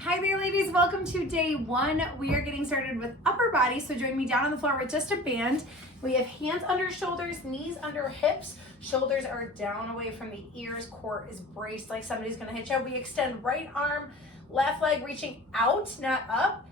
Hi there, ladies. Welcome to day one. We are getting started with upper body. So join me down on the floor with just a band. We have hands under shoulders, knees under hips. Shoulders are down away from the ears. Core is braced like somebody's going to hit you. We extend right arm, left leg reaching out, not up.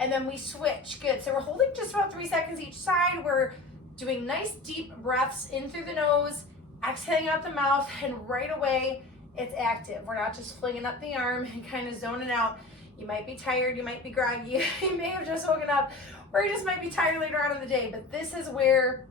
And then we switch. Good. So we're holding just about 3 seconds each side. We're doing nice deep breaths in through the nose, exhaling out the mouth, and right away, it's active. We're not just flinging up the arm and kind of zoning out. You might be tired, you might be groggy, you may have just woken up, or you just might be tired later on in the day, but this is where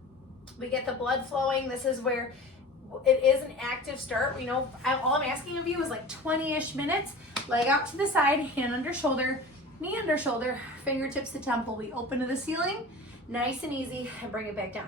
we get the blood flowing. This is where it is an active start. We know all I'm asking of you is like 20-ish minutes, leg out to the side, hand under shoulder, knee under shoulder, fingertips to temple. We open to the ceiling, nice and easy, and bring it back down.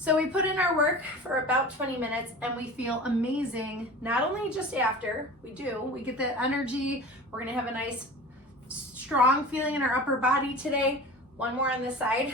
So we put in our work for about 20 minutes and we feel amazing, not only just after, we get the energy, we're gonna have a nice strong feeling in our upper body today, one more on this side,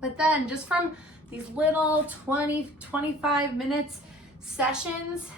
but then just from these little 20-25 minutes sessions,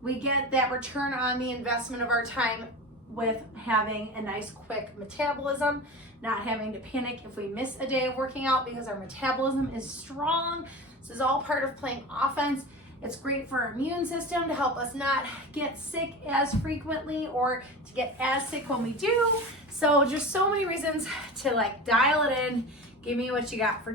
we get that return on the investment of our time with having a nice quick metabolism, not having to panic if we miss a day of working out because our metabolism is strong. This is all part of playing offense. It's great for our immune system to help us not get sick as frequently or to get as sick when we do. So just so many reasons to like dial it in. Give me what you got for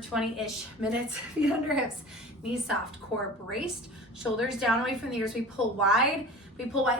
20-ish minutes. Feet under hips, knees soft, core braced, shoulders down away from the ears. We pull wide.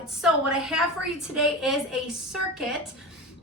So what I have for you today is a circuit.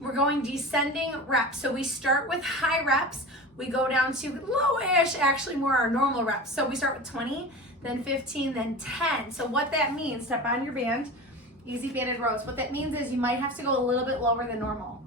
We're going descending reps. So we start with high reps. We go down to low-ish, actually more our normal reps. So we start with 20, then 15, then 10. So what that means, step on your band, easy banded rows. What that means is you might have to go a little bit lower than normal.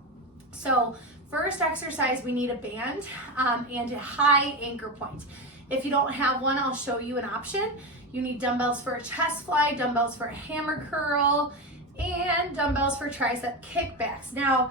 So first exercise, we need a band and a high anchor point. If you don't have one, I'll show you an option. You need dumbbells for a chest fly, dumbbells for a hammer curl, and dumbbells for tricep kickbacks. Now,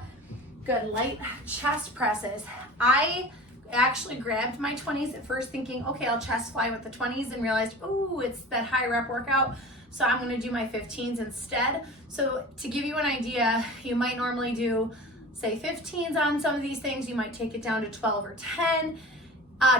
good light chest presses. I actually grabbed my 20s at first thinking, okay, I'll chest fly with the 20s and realized, ooh, it's that high rep workout. So I'm gonna do my 15s instead. So to give you an idea, you might normally do, say 15s on some of these things. You might take it down to 12 or 10.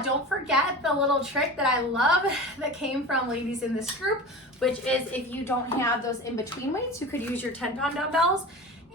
Don't forget the little trick that I love that came from ladies in this group, which is if you don't have those in-between weights, you could use your 10-pound dumbbells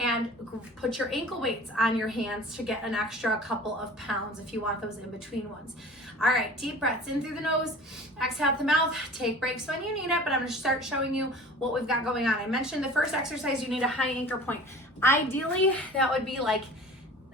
and put your ankle weights on your hands to get an extra couple of pounds if you want those in-between ones. All right, deep breaths in through the nose, exhale out the mouth, take breaks when you need it, but I'm gonna start showing you what we've got going on. I mentioned the first exercise, you need a high anchor point. Ideally, that would be like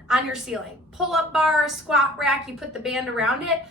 on your ceiling. Pull-up bar, squat rack, you put the band around it.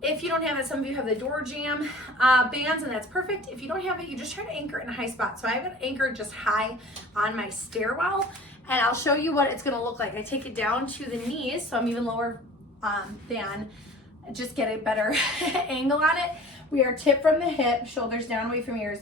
If you don't have it, some of you have the door jam bands, and that's perfect. If you don't have it, you just try to anchor it in a high spot. So I have it anchored just high on my stairwell, and I'll show you what it's gonna look like. I take it down to the knees, so I'm even lower than, just get a better angle on it. We are tipped from the hip, shoulders down away from ears,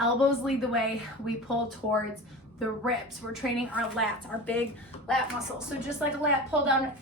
elbows lead the way, we pull towards the ribs. We're training our lats, our big lat muscles. So just like a lat pull down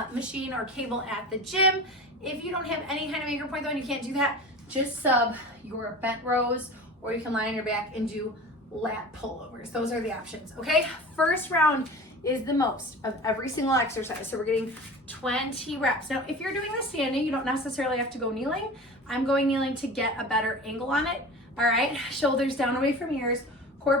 machine or cable at the gym. If you don't have any kind of anchor point though and you can't do that, just sub your bent rows, or you can lie on your back and do lat pullovers. Those are the options, okay? First round is the most of every single exercise. So we're getting 20 reps. Now, if you're doing this standing, you don't necessarily have to go kneeling. I'm going kneeling to get a better angle on it. All right, shoulders down away from ears, core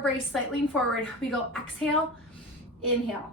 brace, slight lean forward. We go exhale, inhale.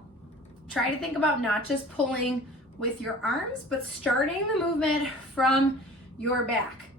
Try to think about not just pulling with your arms, but starting the movement from your back.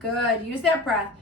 Good, use that breath.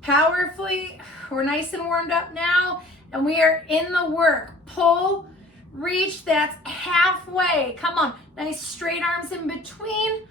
Powerfully, we're nice and warmed up now, and we are in the work. Pull, reach, that's halfway. Come on, nice straight arms in between.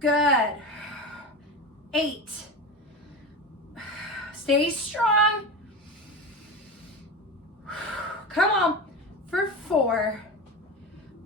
Good. 8. Stay strong. Come on. For 4.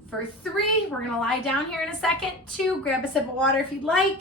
For 3, we're gonna lie down here in a second. 2, grab a sip of water if you'd like.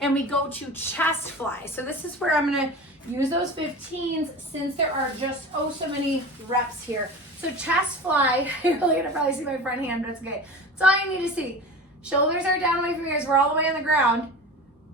And we go to chest fly. So this is where I'm gonna use those 15s since there are just so many reps here. So chest fly, you're really gonna probably see my front hand, but it's okay. That's all you need to see. Shoulders are down away from ears, we're all the way on the ground.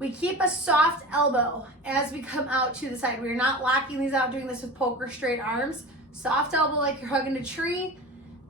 We keep a soft elbow as we come out to the side. We're not locking these out, doing this with poker straight arms. Soft elbow like you're hugging a tree.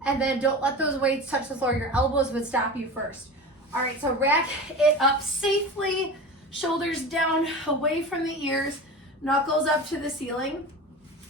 And then don't let those weights touch the floor. Your elbows would stop you first. All right, so rack it up safely. Shoulders down, away from the ears. Knuckles up to the ceiling.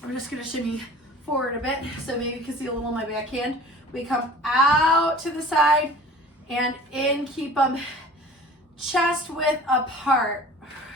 We're just gonna shimmy forward a bit so maybe you can see a little of my backhand. We come out to the side and in, keep them chest width apart.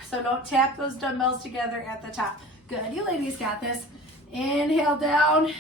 So don't tap those dumbbells together at the top. Good, you ladies got this. Inhale down.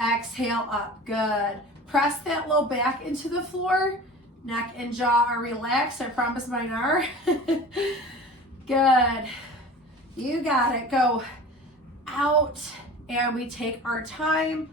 Exhale up, good. Press that low back into the floor. Neck and jaw are relaxed. I promise mine are. Good. You got it. Go out and we take our time.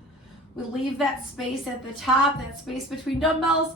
We leave that space at the top, that space between dumbbells.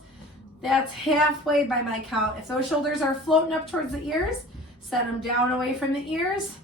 That's halfway by my count. If those shoulders are floating up towards the ears, set them down away from the ears.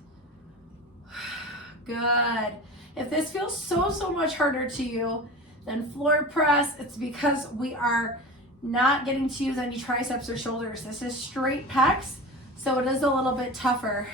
Good. If this feels so much harder to you than floor press, it's because we are not getting to use any triceps or shoulders. This is straight pecs, so it is a little bit tougher.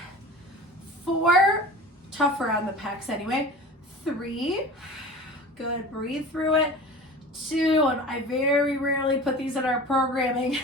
4, tougher on the pecs anyway. 3, good, breathe through it. 2, and I very rarely put these in our programming.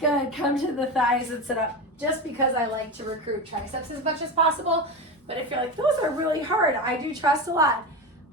Good, come to the thighs and sit up, just because I like to recruit triceps as much as possible. But if you're like, those are really hard, I do chest a lot.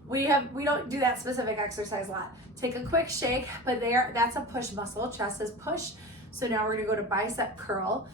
We don't do that specific exercise a lot. Take a quick shake, but that's a push muscle. Chest is push. So now we're gonna go to bicep curl.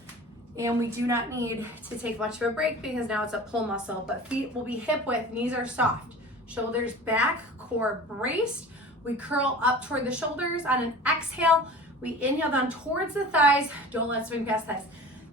And we do not need to take much of a break because now it's a pull muscle, but feet will be hip width, knees are soft. Shoulders back, core braced. We curl up toward the shoulders. On an exhale, we inhale down towards the thighs. Don't let it swing past thighs.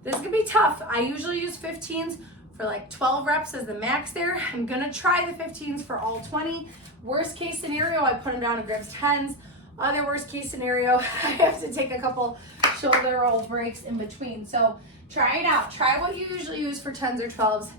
This is gonna be tough. I usually use 15s for like 12 reps as the max there. I'm gonna try the 15s for all 20. Worst case scenario, I put them down and grabs 10s. Other worst case scenario, I have to take a couple shoulder roll breaks in between. So try it out. Try what you usually use for 10s or 12s,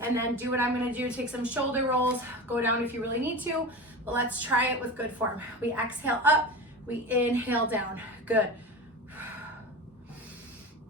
and then do what I'm gonna do. Take some shoulder rolls, go down if you really need to, but let's try it with good form. We exhale up, we inhale down. Good.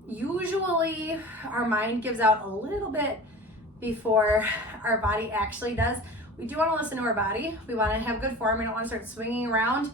Usually our mind gives out a little bit before our body actually does. We do want to listen to our body. We want to have good form. We don't want to start swinging around,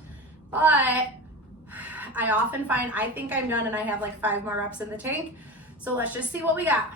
but I often find I think I'm done and I have like 5 more reps in the tank. So let's just see what we got.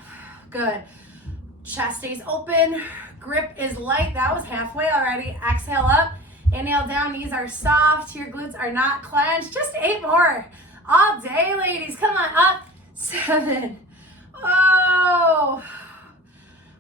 Good. Chest stays open. Grip is light. That was halfway already. Exhale up. Inhale down. Knees are soft. Your glutes are not clenched. Just 8 more. All day, ladies. Come on. Up. 7. Oh.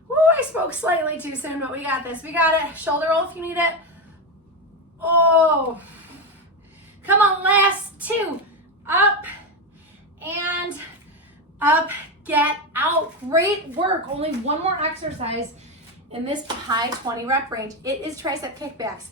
Woo, I spoke slightly too soon, but we got this. We got it. Shoulder roll if you need it. Oh. Come on, last 2. Up and up. Get out. Great work. Only one more exercise in this high 20 rep range. It is tricep kickbacks.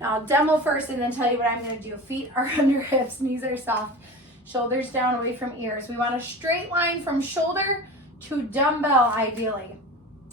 Now I'll demo first and then tell you what I'm going to do. Feet are under hips. Knees are soft. Shoulders down away from ears. We want a straight line from shoulder to dumbbell ideally.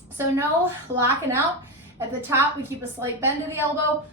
So no locking out. At the top, we keep a slight bend to the elbow,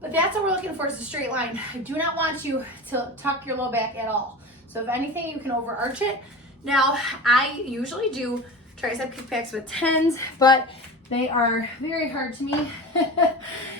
but that's what we're looking for, is a straight line. I do not want you to tuck your low back at all. So if anything, you can overarch it. Now, I usually do tricep kickbacks with 10s, but they are very hard to me.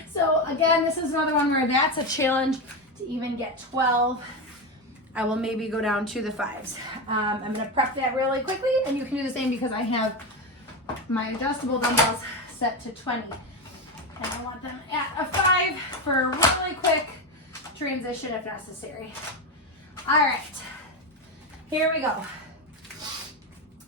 So again, this is another one where that's a challenge to even get 12. I will maybe go down to the 5s. I'm gonna prep that really quickly, and you can do the same because I have my adjustable dumbbells set to 20. And I want them at a 5 for a really quick transition if necessary. All right, here we go.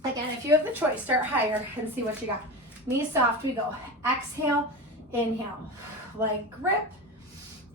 Again, if you have the choice, start higher and see what you got. Knees soft, we go. Exhale, inhale. Like grip.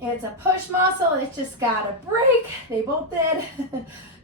It's a push muscle. It just got a break. They both did.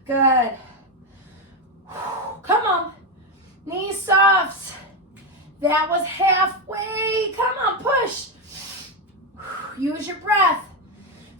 Good. Come on. Knees soft. That was halfway. Come on, push. Use your breath.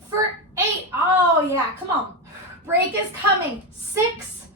For 8. Oh, yeah. Come on. Break is coming. 6.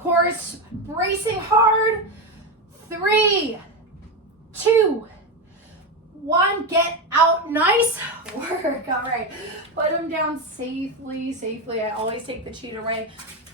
Core bracing hard. 3, 2, 1. Get out. Nice work. All right. Put them down safely. I always take the cheat away.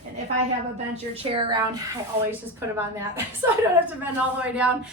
And if I have a bench or chair around, I always just put them on that so I don't have to bend all the way down.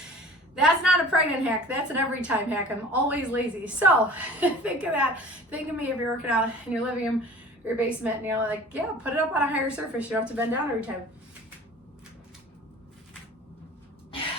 That's not a pregnant hack. That's an every time hack. I'm always lazy. So think of that. Think of me if you're working out in your living room, your basement, and you're like, yeah, put it up on a higher surface. You don't have to bend down every time.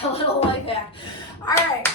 A little life hack. All right.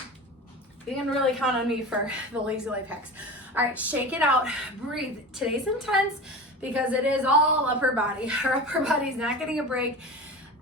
You can really count on me for the lazy life hacks. All right, shake it out. Breathe. Today's intense because it is all upper body. Our upper body is not getting a break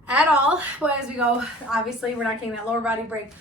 at all. But as we go, obviously, we're not getting that lower body break.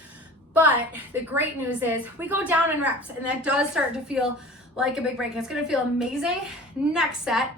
But the great news is we go down in reps, and that does start to feel like a big break. It's going to feel amazing. Next set.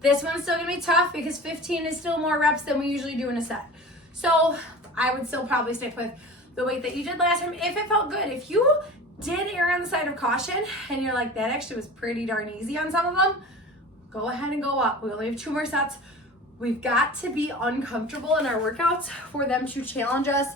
This one's still going to be tough because 15 is still more reps than we usually do in a set. So I would still probably stick with the weight that you did last time if it felt good. If you did err on the side of caution and you're like, that actually was pretty darn easy on some of them, go ahead and go up. We only have 2 more sets. We've got to be uncomfortable in our workouts for them to challenge us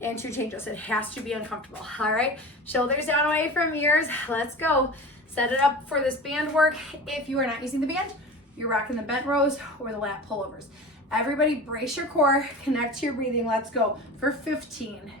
and to change us. It has to be uncomfortable. All right, shoulders down away from ears. Let's go. Set it up for this band work. If you are not using the band, you're rocking the bent rows or the lat pullovers. Everybody brace your core, connect to your breathing. Let's go for 15.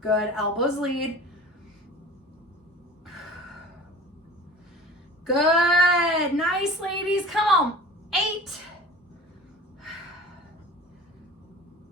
Good, elbows lead. Good, nice ladies, come on. 8.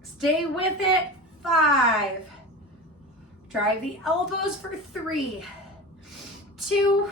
Stay with it, 5. Drive the elbows for 3, 2,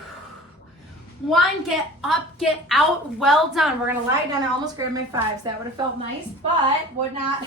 1, get up, get out, well done. We're gonna lie down. I almost grabbed my 5s. That would have felt nice, but would not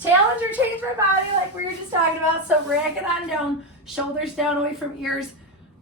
challenge or change my body like we were just talking about. So rack it on down, shoulders down away from ears,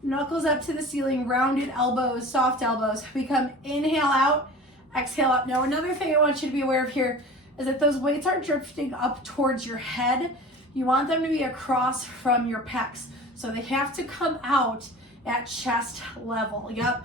knuckles up to the ceiling, rounded elbows, soft elbows. We come inhale out, exhale up. Now another thing I want you to be aware of here is that those weights aren't drifting up towards your head. You want them to be across from your pecs. So they have to come out at chest level. Yep,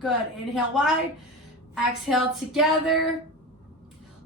good. Inhale wide, exhale together.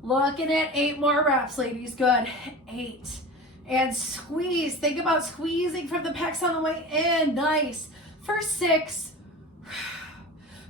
Looking at 8 more reps, ladies. Good, 8. And squeeze. Think about squeezing from the pecs on the way in. Nice. For 6.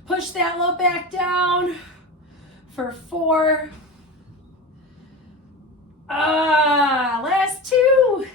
Push that low back down. For 4. Last 2.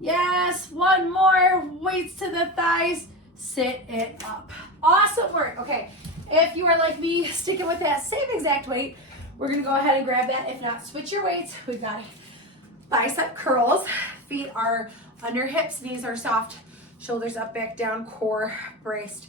Yes, 1 more. Weights to the thighs. Sit it up. Awesome work. Okay, if you are like me, sticking with that same exact weight, we're gonna go ahead and grab that. If not, switch your weights. We've got bicep curls. Feet are under hips, knees are soft, shoulders up, back down, core braced.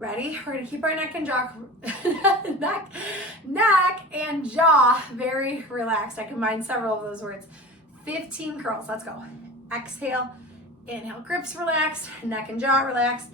Ready? We're gonna keep our neck and jaw, neck and jaw very relaxed. I combined several of those words. 15 curls, let's go. Exhale, inhale, grips relaxed, neck and jaw relaxed.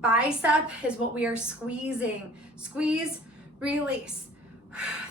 Bicep is what we are squeezing. Squeeze, release.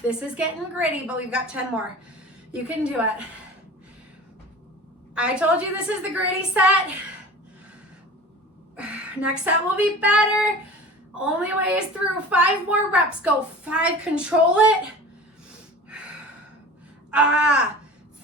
This is getting gritty, but we've got 10 more. You can do it. I told you this is the gritty set. Next set will be better. Only way is through. 5 more reps. Go 5, control it.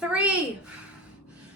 3.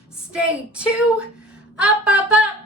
Stay 2. Up, up, up.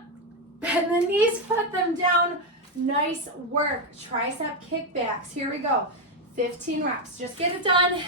Bend the knees, put them down. Nice work. Tricep kickbacks. Here we go. 15 reps. Just get it done.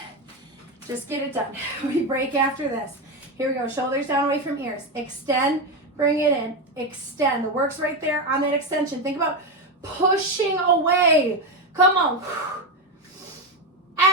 Just get it done. We break after this. Here we go. Shoulders down away from ears. Extend. Bring it in. Extend. The work's right there on that extension. Think about pushing away. Come on.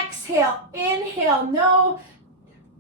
Exhale. Inhale. No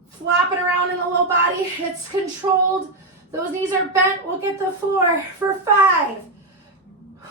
flopping around in the low body. It's controlled. Those knees are bent. We'll get the floor for 5.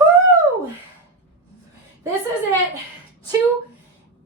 Whoo! This is it. 2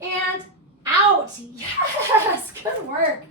and out. Yes, good work.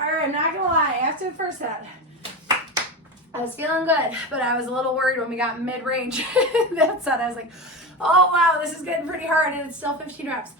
All right, I'm not gonna lie. After the first set, I was feeling good, but I was a little worried when we got mid-range. That set, I was like, oh wow, this is getting pretty hard, and it's still 15 reps.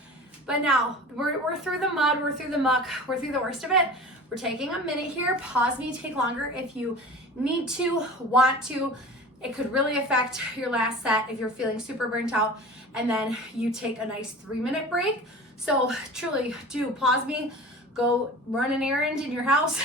But now, we're through the mud, we're through the muck, we're through the worst of it. We're taking a minute here. Pause me, take longer if you need to, want to. It could really affect your last set if you're feeling super burnt out, and then you take a nice 3-minute break. So truly do pause me, go run an errand in your house.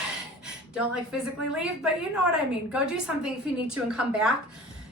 Don't like physically leave, but you know what I mean. Go do something if you need to and come back.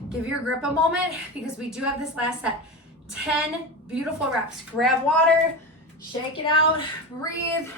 Give your grip a moment because we do have this last set. 10 beautiful reps. Grab water, shake it out, breathe.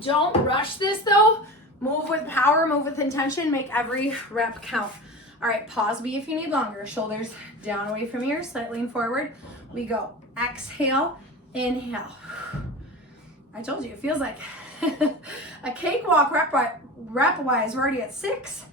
Don't rush this though. Move with power, move with intention, make every rep count. All right, pause B if you need longer. Shoulders down away from ears, slightly lean forward. We go, exhale, inhale. I told you, it feels like a cakewalk rep-wise. We're already at 6,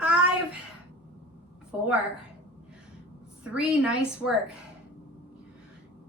5, 4, 3, nice work.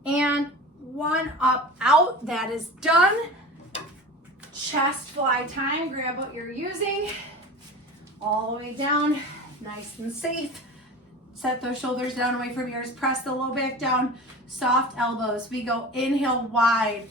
And 1, up, out, that is done. Chest fly time, grab what you're using. All the way down, nice and safe. Set those shoulders down away from yours, press the low back down, soft elbows. We go inhale wide,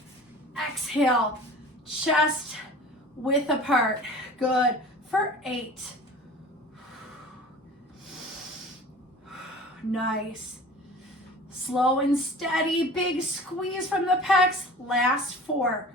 exhale, chest width apart. Good, for 8. Nice. Slow and steady, big squeeze from the pecs. Last 4.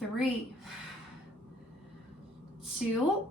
3, 2,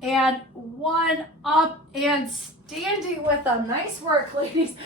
and 1. Up and standing with them. Nice work, ladies.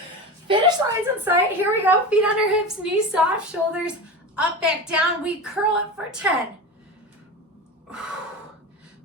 Finish lines in sight. Here we go. Feet under hips, knees soft, shoulders up, back, down. We curl it for 10.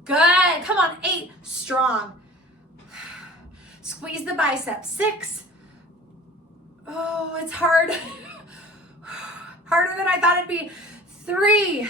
Good. Come on, 8. Strong. Squeeze the biceps. 6. Oh, it's hard. Harder than I thought it'd be. 3,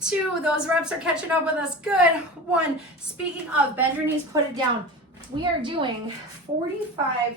2, those reps are catching up with us. Good. 1. Speaking of, bend your knees, put it down. We are doing 45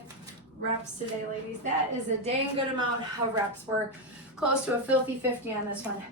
reps today, ladies. That is a dang good amount of reps. We're close to a filthy 50 on this one.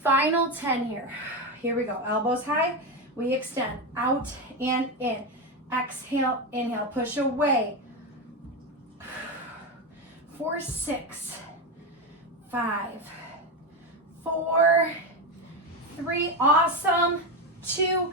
Final 10 here. Here we go. Elbows high. We extend out and in. Exhale, inhale, push away. For 6, 5, 4, 3, awesome, 2,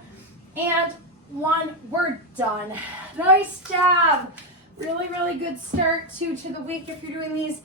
and 1, we're done. Nice job. Really, really good start to the week if you're doing these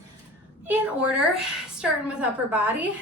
in order, starting with upper body.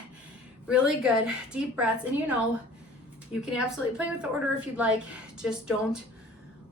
Really good, deep breaths, and you know, you can absolutely play with the order if you'd like, just don't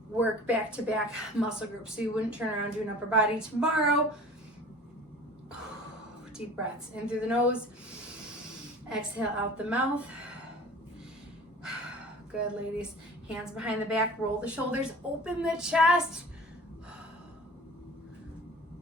work back-to-back muscle groups, so you wouldn't turn around doing upper body tomorrow. Deep breaths in through the nose, exhale out the mouth. Good, ladies. Hands behind the back, roll the shoulders, open the chest.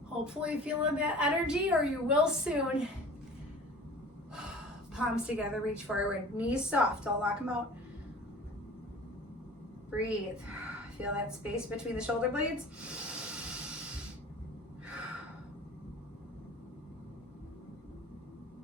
Hopefully feeling that energy, or you will soon. Palms together, reach forward, knees soft, I'll lock them out. Breathe. Feel that space between the shoulder blades.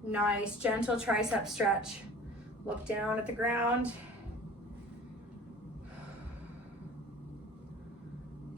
Nice, gentle tricep stretch. Look down at the ground.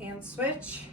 And switch.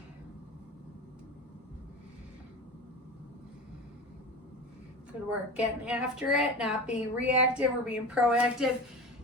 Good work, getting after it, not being reactive or being proactive.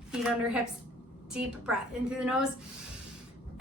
Feet under hips, deep breath in through the nose.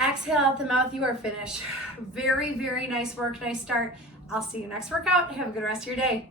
Exhale out the mouth, you are finished. Very, very nice work, nice start. I'll see you next workout. Have a good rest of your day.